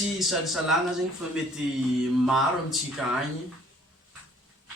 Salasalagna zegny fa mety maro amintsika agny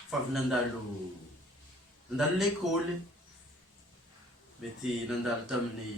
fa avy nandalo l'école mety nandalo tamin'ny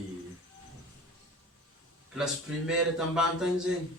classe primaire tambany tagny zegny,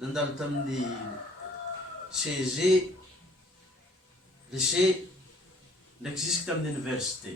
nandalo tamin'ny CG, lycée ndraiky jusque tamin'ny université.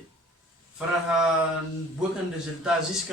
Fa raha niboaka ny résultat jusque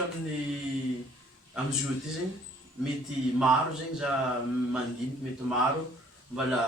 amizio ty zegny mety maro zegny za mandiniky mety maro mbala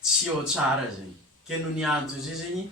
tsy ao tsara zegny. Ke noho ny antony zay zegny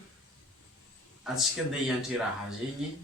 atsika andeha hiantry raha zegny,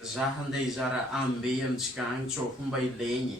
za andeha hizara ambe amintsika agny tsao fomba ilaigny.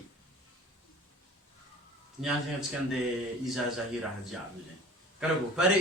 Ny antony atsika andeha hizahazaha raha jiaby zegny. Karaha pare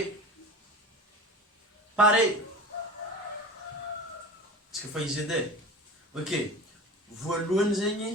pare tsika fa izy edy e. Ok, voalohany zegny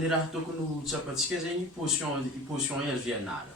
ny raha tokony ho tsapatsika zegny position azo ianara.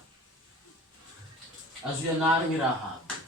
Azo ianara ny raha aby.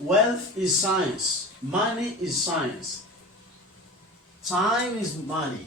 Wealth is science. Money is science. Time is money.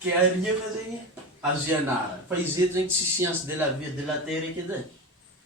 Ke ariana zegny azo ianara. Fa izy eto zegny tsy science de la vie et de la terre eky edy.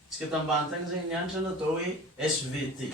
Tsika tambany tagny zegny nianatra natao hoe SVT.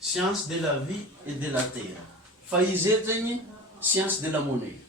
Science de la vie et de la terre. Fa izy eto zegny science de la monnaie.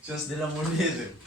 Science de la monnaie zegny.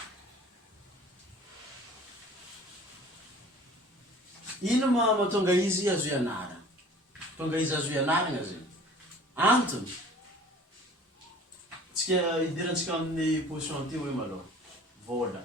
Ino mahatonga izy azo ianara? Tonga izy azo ianarana zegny. Antony. Tsika idirantsika amin'ny position ty hoe malôha. Vola.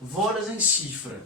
Vola zegny chiffre.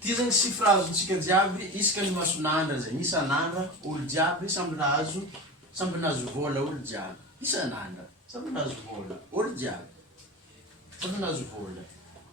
Ty zegny chiffre azontsika jiaby isaka ny masonandra zegny. Isan'andra olo jiaby samby nahazo vola olo jiaby. Isan'andra samby nahazo vola olo jiaby. Samby nahazo vola.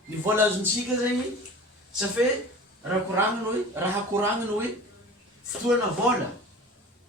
Ny vola azontsika zegny ça fait raha koragniny hoe fotoana vola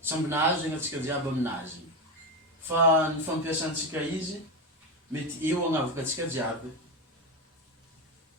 samby nahazo zegny atsika jiaby aminazy. Fa ny fampiasantsika izy mety eo agnavaka atsika jiaby.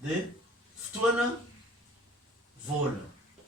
De fotoana vola.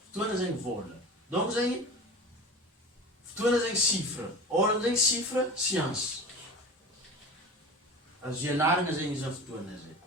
Fotoana zegny vola. Donc zegny fotoana zegny chiffre. Ôrana zegny chiffre science. Azo ianarana zegny izy fotoana zegny.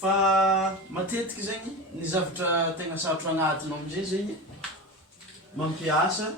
Fa matetiky zegny ny zavatra tegna sarotra agnatiny amizay zegny mampiasa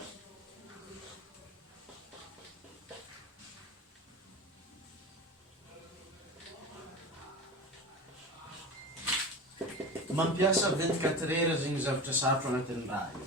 mampiasa 24 heures zegny zavatra sarotra agnatin'ny raha io.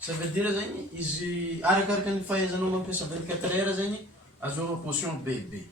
Ça veut dire zegny izy arakaraka ny fahaizanao mampiasa 24 heures zegny azahoana position bebe.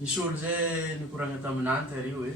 Nisy olo zay nikoragna taminany tary hoe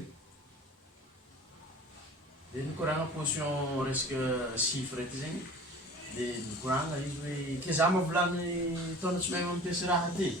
de nikoragna position resaka chiffre ty zegny. De nikoragna izy hoe ke za mavolagny taona tsy mahay mampiasa raha ty.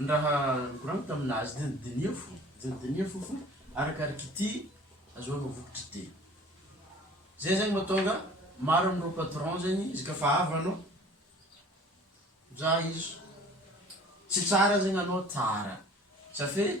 Ny raha nikoragna taminazy dindinia fo arakaraky ty azahoana vokatry ty. Zay zegny mahatonga maro amin'ireo patron zegny izy ka fa avy anao za izy tsy tsara zegny anao tsara satria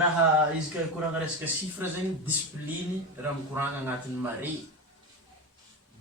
raha izy ka koragna resaka chiffre zegny discipline raha mikoragna agnatin'ny mare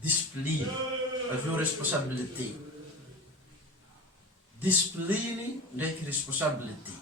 discipline aveo responsabilité discipline ndraiky responsabilité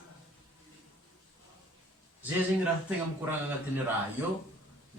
zay zegny raha tegna mikoragna agnatin'ny raha io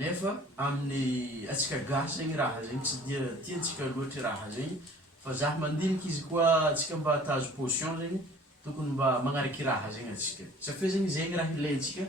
nefa amin'ny atsika gasy zegny raha zegny tsy dia tiantsika loatra raha zegny fa za mandiniky izy koa atsika mba tazo position zegny tokony mba magnariky raha zegny atsika satria zegny zegny raha ilaintsika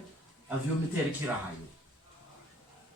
aveo miteraky raha io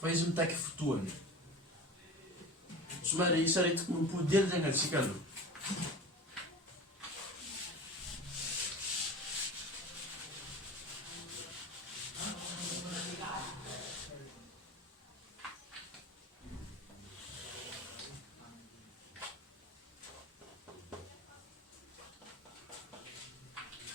fa izy mitaky fotoany somary isaretiko mipody ely zegny atsika aloha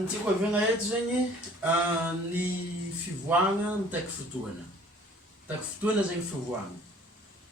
ny tiako aviagna eto zegny ny fivoagna mitaky fotoana mitaky fotoana zegny fivoagna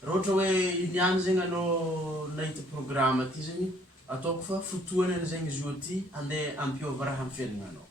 raha ohatra hoe iniany zegny anao nahita programme ty zegny ataoko fa fotoana zegny izy io ty andeha ampiova raha amin'ny fiaignanao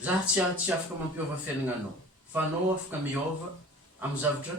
za tsy afaka mampiova fiaignanao fa anao afaka miova amin'ny zavatra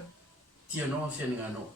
tianao amin'ny fiaignanao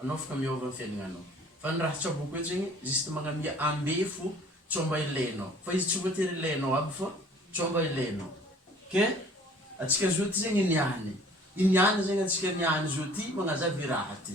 anao afaka miova amin'ny fiaignanao fa ny raha tsaboko eto zegny juste magnamia ambefo tsomba ilainao fa izy tsy voatery ilainao aby fa tsomba ilainao ke atsika zio ty zegny iniany zegny atsika niany zio ty magnazavy raha ty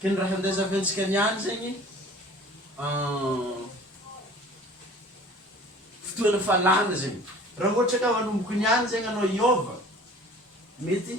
ke ny raha andeha zaventsika niany zegny fotoana falana zegny raha ohatra ka manomboky niany zegny anao iova mety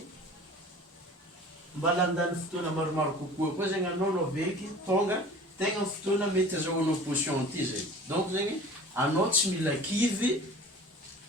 mba landany fotoana maromaro kokoa koa zegny anao veky tonga tegna fotoana mety azahoanao position ty zegny donc zegny anao tsy mila kivy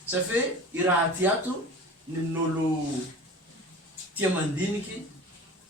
satria i raha ty ato nin'olo tia mandiniky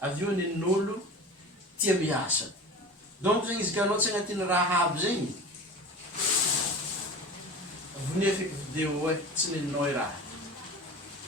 aveo nin'olo tia miasa donc zegny izy ka anao tsy agnatin'ny raha aby zegny vonia feky vidéo e tsy neninao i raha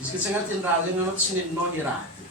izy ka tsy agnatin'ny raha zegny anao tsy neninao i raha ty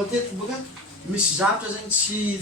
matetiky boka misy zavatra zegny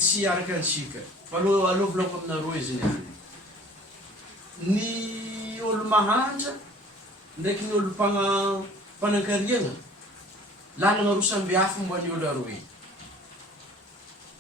tsy araka antsika fa alô volako aminareo izy niany ny olo mahantra ndraiky ny olo mpanan-kariagna lalagna roa samby hafa momba ny olo aroe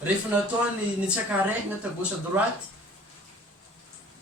rehefa natao ny tsakaregna ta gauche à droite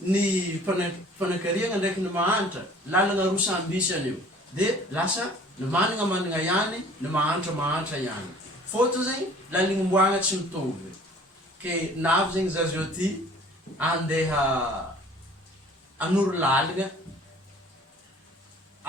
ny mpanan-kariagna ndraiky ny mahantra lalagna roa samby isany io de lasa ny managna ihany ny mahantra ihany foto zegny laligny tsy mitovy ke navy zegny za zio ty andeha anoro lalagna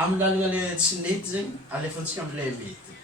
amin'ny lalagna le tsy nety zegny alefantsika am'le mety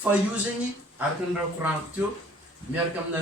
fa io zegny araka ny raha koragniko teo miaraka amina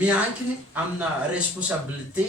miankiny amina responsabilité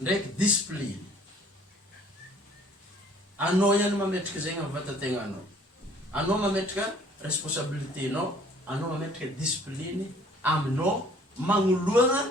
ndraiky discipline anao ihany mametraka zegny amin'ny vatategnanao anao mametraka responsabilité nao anao mametraka discipline aminao magnoloagna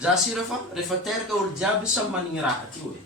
za sira fa rehefa teraka olo jiaby samy manigny raha ty hoe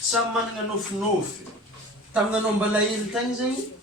samy managna nofinofy taminanao mbala hely tagny zegny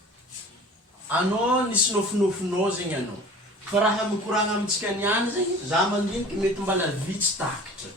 anao nisy nofinofinao zegny anao fa raha mikoragna amintsika niany zegny za mandiniky mety mbala vitsy takitra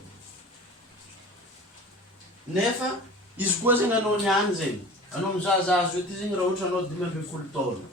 nefa izy koa zegny anao niany zegny anao mizahazaha zio ty zegny raha ohatra anao 20 taona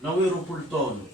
na hoe 20 taona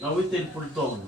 na hoe 30 taona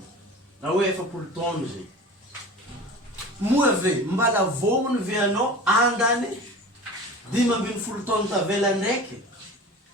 na hoe 70 taona zegny moa ve mbala vomony ve anao andany 15 taona tavela ndraiky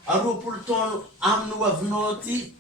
20 taona amin'ny hoavinao ty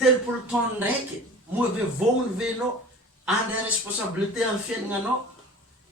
30 taona ndraiky moa ve vomony ve anao ande responsabilité amin'ny fiaignanao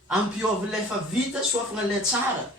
ampiova le fa vita soafagna le tsara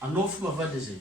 anao fo mavady zay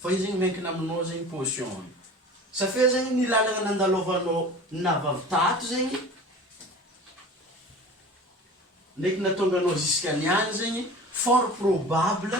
fa izy igny menkina aminao zegny position safia zegny ny lalagna nandalovanao navavy tato zegny ndraiky natonga anao jusqu'à niany zegny fort probable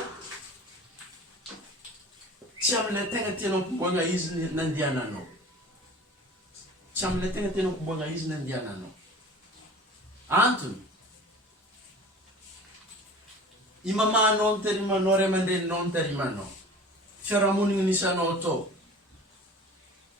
tsy am'ilay tegna tianao pomboagna izy nandiananao tsy am'ilay tegna tianao pomboagna izy nandiananao antony i mamanao mitarimanao ray aman-dreninao mitarimanao fiarahamonigny nisanao tao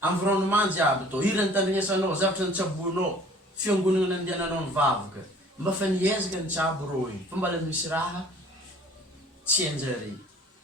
environnement jiaby tao irany tandrignesanao zavatra nitsaboinao fiangonana nandiananao mivavaka mba fa niezaka nitsabo rô igny fa mbala misy raha tsy hainjare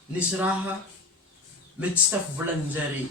nisy raha mety tsy tafivolaninjare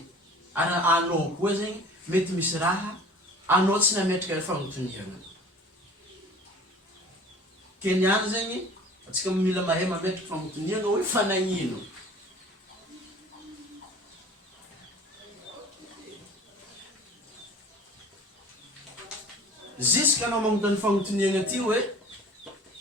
ary anao koa zegny mety misy raha anao tsy nametraka fagnotoniana ke niany zegny atsika mila mahay mametraka fagnotoniana hoe fanagnino jusqu'à anao magnotany fagnotoniana ty hoe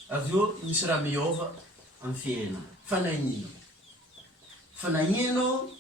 avy eo misy raha miova amin'ny fiaina fanagnino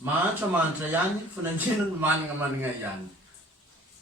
mahantra ihany fanagnino no managna ihany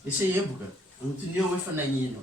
ese eboka agnotonia hoe fanagnino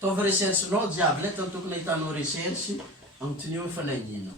taova recherche-nao jiaby le tantokony ahitanao recherche agnotonia hoe fanagnino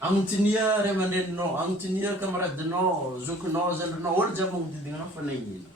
agnotonia ray aman-dreninao agnotonia camaradinao zokinao zandrinao olo jiaby magnodidina anao fanagnino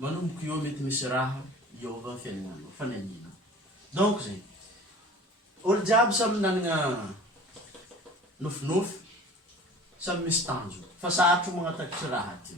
manomboka eo mety misy raha iova amin'ny fiaignanao fanagnino donc zegny olo jiaby samy nanagna nofinofy samy misy tanjo fa sarotro magnatakatry raha ty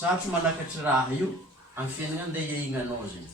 sarotro manakatry raha io amin'ny fiaignana andeha hiaignanao zegny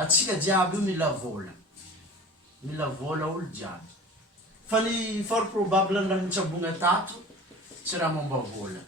atsika jiaby io mila vola olo jiaby fa ny fort probable ny raha nitsabogna tato tsy raha momba vola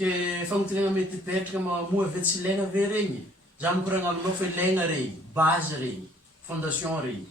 ke fagnotonagna mety petraka moa ave tsy ilaigna ave regny za mikoragna aminao fa ilaigna regny base regny fondation regny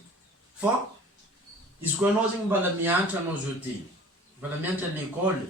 fa izy koa anao zegny mbala mianatra anao zao ty mbala mianatra l'école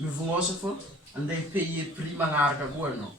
mivognosa fa andeha payer prix magnaraka koa anao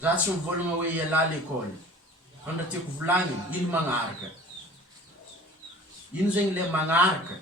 za tsy mivolagna hoe iala l'école fa ndra tiako volagniny ino magnaraka ino zegny le magnaraka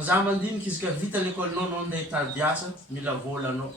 fa za mandiniky izy ka vita l'école-nao anao andeha hitady asa mila vola anao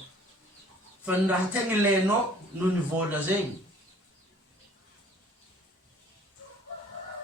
fa ny raha tegna ilainao noho ny vola zegny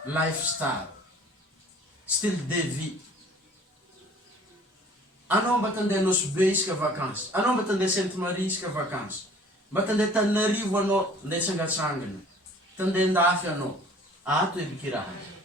lifestyle style de vie anao mba tandeha Nosbe isaka vacances anao mba tandeha Sainte Marie isaka vacances mba tandeha Tananarivo anao andeha tsangatsangana tandeha Andafy anao ato ebiky raha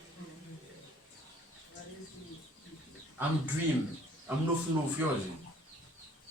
amin'ny dream amin'ny nofinofy eo zegny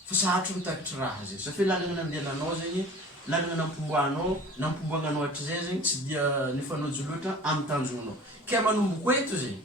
fa sarotro mitakitry raha zegny safia lalagna nandiananao zegny lalagna nampomboanao nampomboagnanao hatrizay zegny tsy dia nifanojy loatra amin'ny tanjonao ke manomboko eto zegny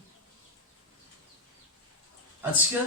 atsika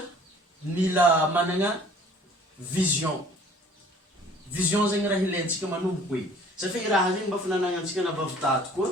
mila managna vision zegny raha ilaintsika manomboko e safia raha zegny mba fananagnantsika navavitato koa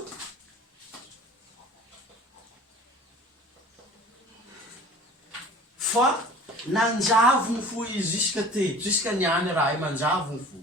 fa nanjavony fo izy jusqu'à teto jusqu'à niany raha manjavony fo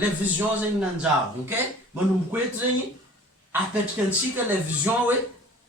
le vision zegny nanjavony ok manomboko eto zegny apetraka antsika le vision hoe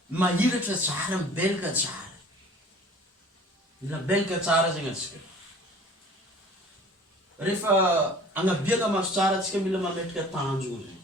mahiratra tsara mibelaka tsara mila belaka tsara zegny atsika rehefa agnabiaka maso tsara atsika mila mametraka tanjona zegny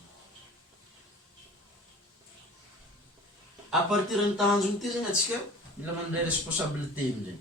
à partir ny tanjona ty zegny atsika mila mandray responsabilité amizay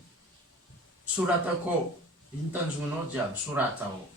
sorata akao iny tanjonanao jiaby sorata ao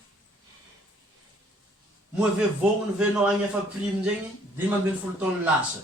moa ve vognony venao agny efa prime zegny 5 taona lasa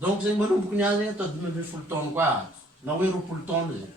donc zegny manomboky ny azy zegny atao 5 taona koa na hoe 20 taona zegny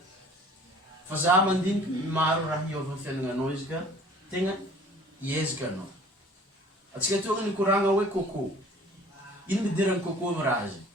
fa za mandiniky maro raha iova amin'ny fiaignananao izy ka tegna hiezaka anao atsika tonga nikoragna hoe coco ino midirany coco amin'ny raha zegny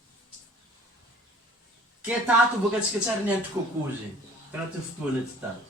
ke tato boka atsika tsara niantry coco zegny tagnatin'ny fotoana ty tato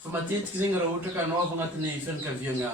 fa matetiky zegny raha ohatra ka anao avy agnatin'ny fianakaviagna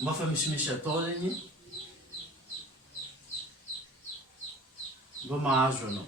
mba fa misimisy atao zegny mba mahazo anao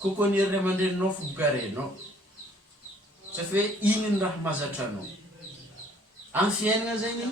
kokoa ny ray aman-dreninao fobokarenao satria hoe igny ny raha mahazatra anao amin'ny fiainana zegny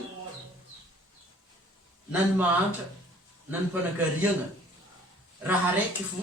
na ny mahantra na ny mpanakariana raha raiky fo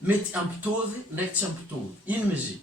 mety ampitovy ndraiky tsy ampitovy. Ino mo izy?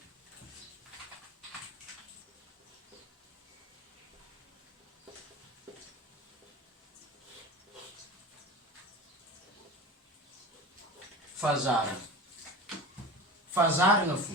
Fahazarana fo.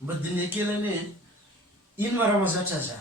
Mba dinia kelany ino ma raha mahazatra za?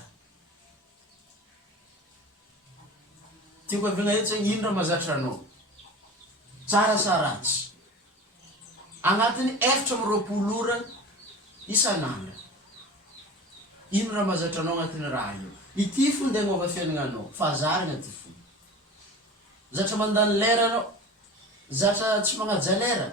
Tiako avina etsy ino raha mahazatra anao? Tsara sa ratsy? Agnatiny efatra amby roapolo ora isan'andro. Ino raha mahazatra anao agnatiny raha io? Ity fo ndeha agnova fiainanao. Fahazarana ty fo. Zatra mandany lera anao, zatra tsy magnaja lera,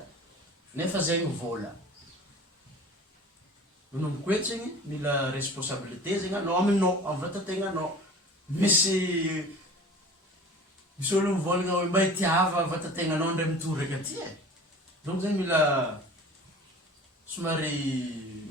nefa zay ny vola. Minomboko etsy mila responsabilité zegny anao aminao, amin'ny vatategnanao. Misy olo mivolagna hoe mba itiava vatategnanao ndray mitoraka aty e. Donc zany mila somary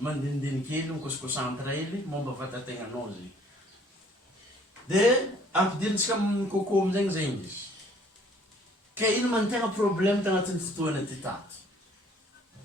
mandinidiny kely mikosikosantra hely momba vatategnanao zegny. De ampidirintsika amin'ny coco amizegny zegny izy. Ka ino man tegna problème tagnatin'ny fotoana ty tato?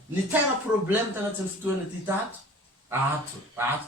Ny tegna problème tagnatin'ny fotoana ty tato? Ato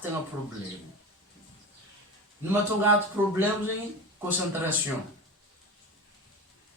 tegna problème. Ny mahatonga ato problème zegny concentration.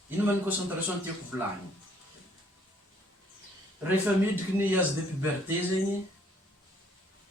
Ino man concentration tiako volagny? Rehefa midriky ny âge de puberté zegny,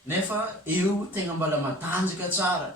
nefa eo tegna mbala matanjaka tsara.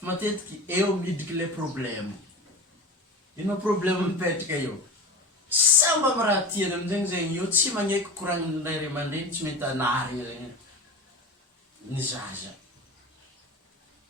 Fa matetiky eo midriky le problème. Ino ma problème mipetraka eo? Samba amin'ny raha tiany amin'izegny zegny io tsy magneky koragnin'ny ray aman-dreny, tsy mety anarigna zegny ny zaza.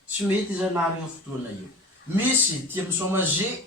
Tsy mety izy anarigna fotoana io. Misy tia misoma G,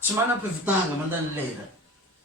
tsy manam-pivitagna mandany lera.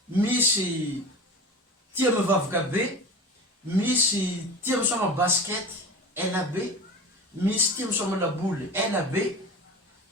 Misy tia mivavaka be, misy tia misoma basket, ela be, misy tia misoma laboly, ela be,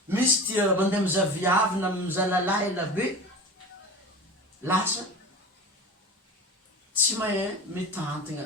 misy tia mandeha mizaha viavy na mizaha lalahy ela be. Lasa tsy mahay mitantagna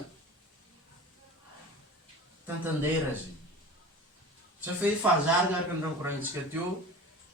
tantandera zay. Satria fahazarana araka ny raha koragnintsika teo,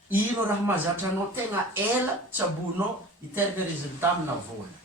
ino raha mahazatra anao tegna ela tsabonao hiteraka résultat amina vola.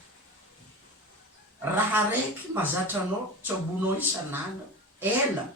Raha raiky mahazatra anao tsabonao isan'andro ela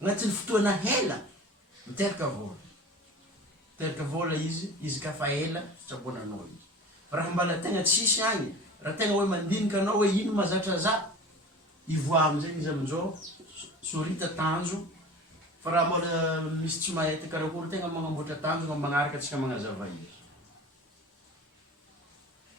agnatin'ny fotoana hela miteraka vola. Miteraka vola izy ka fa ela tsabonanao izy. Raha mbala tegna tsisy agny, raha tegna hoe mandinika anao hoe ino mahazatra za, ivoa amizay izy amin'izao sorita tanjo. Fa raha mbola misy tsy mahita karakory tegna magnamboatra tanjona magnaraka antsika magnazava izy.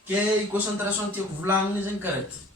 Ke concentration tiako volagniny zegny karaha ty.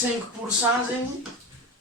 Cinq pourcent zegny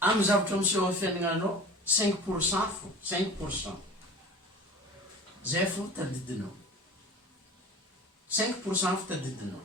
amin'ny zavatra miseho amin'ny fiaignanao, 5% fo, 5%. Zay fo tadidinao. 5% fo tadidinao.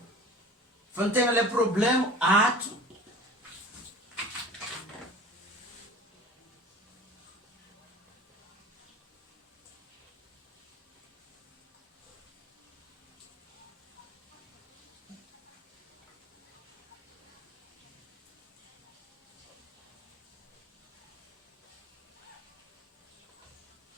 Fa ny tegna le problème ato.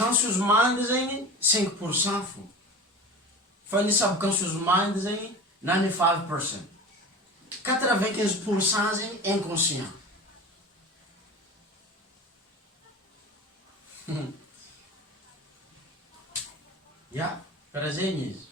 Conscious-mind zegny 5% fo. Fa ny subconscious-mind zegny 95%. 95% zegny inconscient. Ya, karaha zegny izy.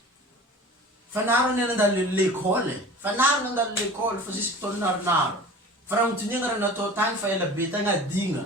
Fanaro ny nandalo l'école, fanaro nandalo l'école fa jusque taona naronaro. Fa raha mitonigna raha natao tagny fa ela be tagny adigna.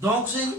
Donc zegny,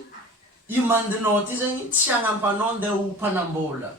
io mandinao ty zegny tsy agnampanao andeha ho mpanambola.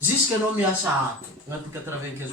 Jusque anao miasa ato, agnaty 95%.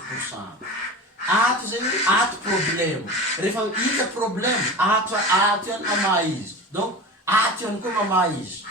Ato zegny, ato problème. Rehefa hita problème, ato ihany mamaha izy. Donc, ato ihany koa mamaha izy.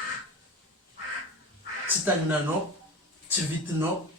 Tsy tagninanao, tsy vitinao,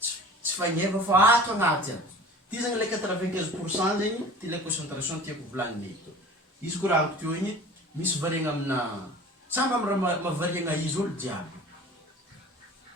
tsy fagneva fa ato agnaty ato. Ty zegny le 95% zegny, ty le concentration tiako volagniny. Izy ko raha teo igny, misy variagna amina, samby amin'ny raha mavariagna izy olo jiaby.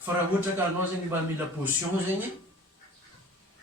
Fa raha ohatra ka anao zegny mba mila potion zegny,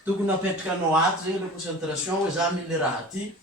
tokony apetraka anao ato zegny le concentration hoe za mila raha ty.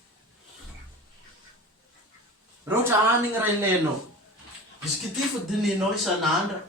Raha ohatra hanigny raha ilainao, izy kity fo dininao isan'andra,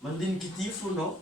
mandiniky ty fonao.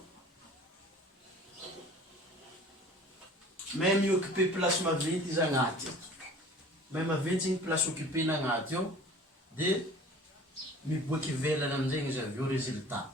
Même occupé place maventy izy agnaty ato. Même maventy zegny place occupé-na agnaty ao, dia miboaky ivelany amin'izay izy avy eo résultat.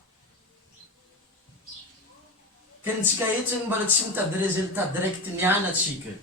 Kentsika eto zegny mbola tsy mitady résultat direct niana atsika,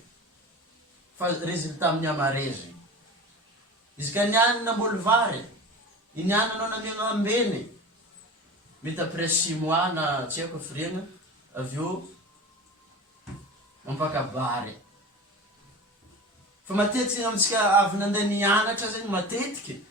fa résultat amin'ny amarezy. Izy ka niana namboly vary, iniana anao namiagna ambeny, mety après 6 mois na tsy haiko firiagna, avy eo mampakabary. Fa matetiky amintsika avy nandeha nianatra zegny matetiky,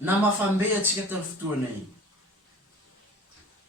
na mafambe atsika tamin'ny fotoana igny.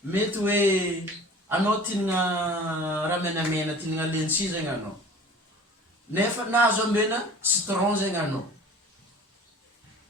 Mety hoe anao tinagna raha menamena, tinagna lentsy zegny anao. Nefa nahazo ambena citron zegny anao.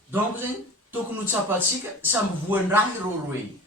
Donc zegny, tokony ho tsapatsika samby voan-draha ireo roe.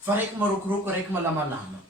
Fa raiky marokoroko, raiky malamalama.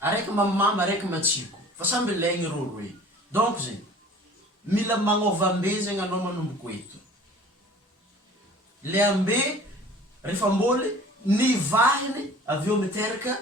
Araiky mamimamy, araiky matsiko. Fa samby ilaigny ireo roe. Donc zegny, mila magnova ambe zegny anao manomboko eto. Le ambe, rehefa mboly, ny vahiny avy eo miteraka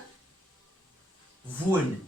voany.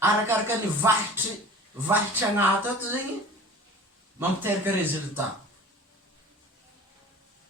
Arakaraka ny vahitry agnato ato zegny, mampiteraka résultat.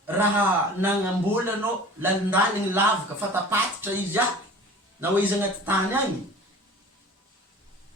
Raha nagnamboly anao, lalindaligny lavaka, fatapatitra izy ato, na hoe izy agnaty tany agny,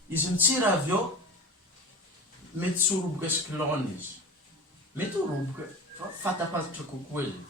izy mitsira avy eo, mety tsy ho roboka cyclone izy. Mety ho roboka, fa fatapatitra kokoa izy.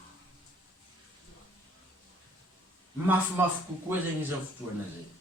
Mafimafy kokoa zegny izy amin'ny fotoana zegny.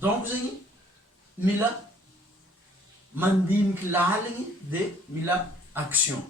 Donc zegny, mila mandiniky laligny dia mila action.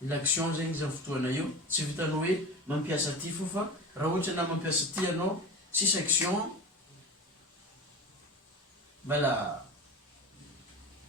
Mila action zegny izy amin'ny fotoana io, tsy vitanao hoe mampiasa ty fo fa raha ohatra na mampiasa ty anao, tsisy action, mbala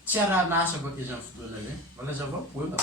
tsy arahan'asa baka izy amin'ny fotoana zegny, mbala zava-poana.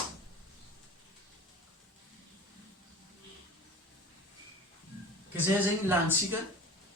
Ka zay zegny lantsika,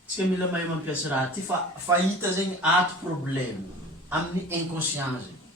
tsika mila mahay mampiasa raha ty fa fahita zegny ato problème amin'ny inconscient zegny.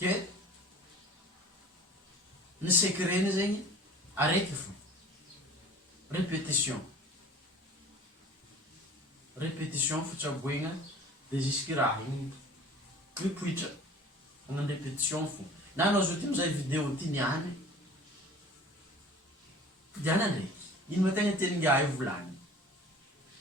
Ke ny secret-ny zegny araiky fo. Répétition. Répétition fotsaboegna dia jusque raha igny mipoitra. Magnano répétition fo. Na anao zao ty mizaha vidéo ty niany, diana ndraiky. Ino ma tegna teninga io volagny.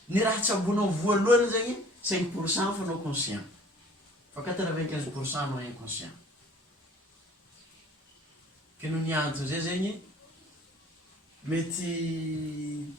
Ny raha tsabonao voalohany zegny 5% fa anao conscient. Fa 95% anao inconscient. Ke no niantony zay zegny, mety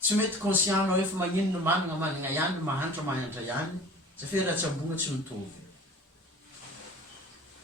tsy mety conscient anao efa magnino no managna ihany, mahantra ihany, satria raha tsabogna tsy mitovy.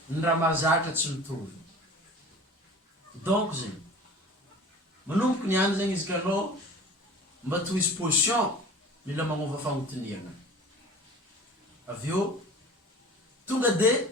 Ny raha mahazatra tsy mitovy. Donc zegny, manomboky niany zegny izy ka anao mba to hisy potion, mila magnova fagnotiniagna. Avy eo, tonga dia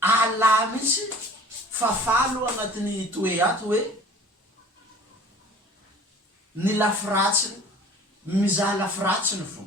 ala misy fafalo agnatin'ny toe ato hoe ny lafiratsiny, mizaha lafiratsiny fo.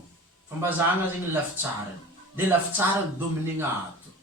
Fa mbazana zegny lafitsarany. Dia lafitsarany dominigna ato.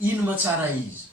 ino matsara izy.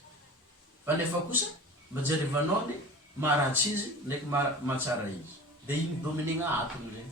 Fa nefa kosa mba jerevanao ny maharatsy izy ndraiky matsara izy. Dia iny dominena atony zay.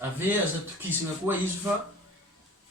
Ave aza tokisana koa izy fa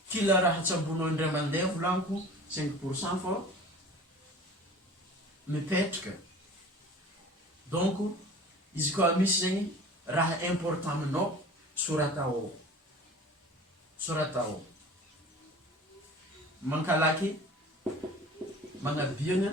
kila raha tsambonao indray mandeha volaniko 5% fa mipetraka. Donc izy koa misy zegny raha important aminao sorata ao. Sorata ao. Mankalaky magnabiana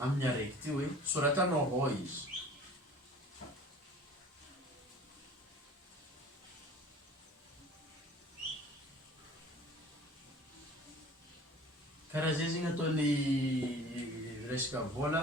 amin'ny araiky ty hoe soratanao ao izy. Karaha zay zegny ataony resaka vola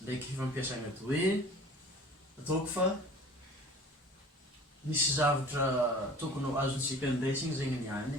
ndraiky fampiasagna ato hoe ataoko fa misy zavatra tokony azontsika andraisiny zegny niany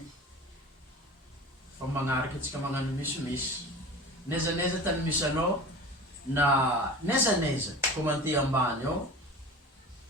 fa magnaraka antsika magnano misimisy neza tany misy anao na neza commenter ambany ao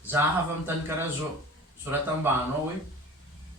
zaha avy amin'ny tany karaha zao sorata ambany ao hoe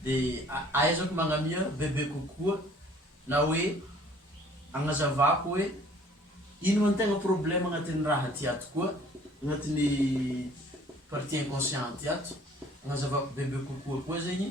de aizako magnamia bebe kokoa na hoe agnazavako hoe ino ny tegna problème agnatin'ny raha ty ato koa agnatin'ny partie inconsciente ato agnazavako bebe kokoa koa zegny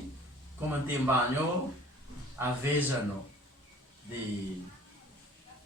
commenter ambany ao avezanao de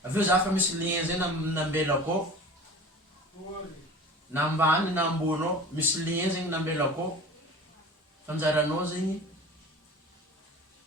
aveo za fa misy lien zay nambelako na ambany na ambony ao misy lien zegny nambelako fanjaranao zegny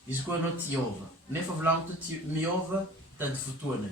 izy koa anao tiova nefa volaniko to miova tady fotoana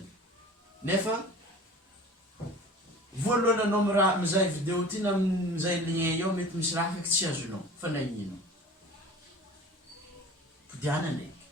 nefa voalohany anao mizaha vidéo ty na mizaha lien io mety misy raha feky tsy azonao fa nagnino podiana ndraiky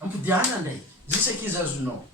ampodiana ndraiky zisaky izy azonao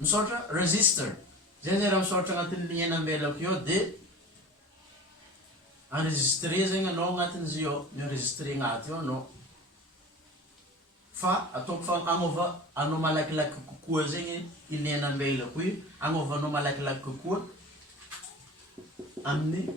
misaotra register zay raha misaotra agnatin'ny lien nambelako io de enregistré zegny anao agnatin'izy io mienregistré agnaty io anao fa ataoko fa agnova anao malakilaky kokoa zegny lien nambelako io agnovanao malakilaky kokoa amin'ny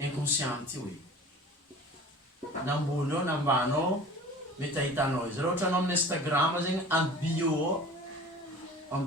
inconsciente hoe nambony ao nambany ao mety ahitanao izy raha ohatra anao amin'ny Instagram zegny amin'ny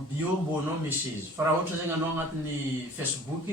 bio mbony ao misy izy fa raha ohatra zegny anao agnatin'ny Facebook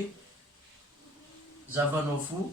zavanao fo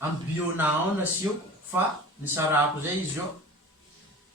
amin'ny bio na ao nasioko fa nisarako zay izy io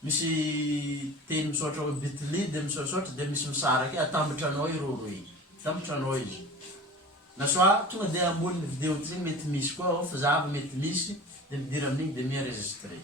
misy teny misaotra hoe bitly de misaotra de misy misaraky atambitranao iroy atambitranao izy na soit tonga de ambony vidéo ty zegny mety misy koa ao fa zava mety misy de midira amin'igny de mienregistré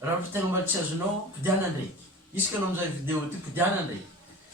raha ohatra tegna mba tsy azonao podiana ndraiky isaka anao mizaha vidéo ty podiana ndraiky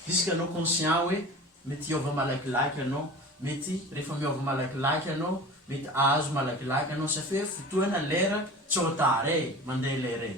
isaka anao conscient hoe mety hiova malakilaky anao mety rehefa miova malakilaky anao mety azo malakilaky anao safe fotoana lera tsy ho tara mandeha lera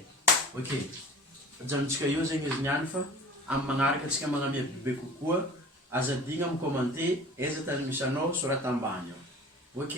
ok ajanontsika io zegny izy niany fa amin'ny magnaraka antsika magnamia bebe kokoa aza digna amin'ny commenter aiza tany misy anao sorata ambany ao ok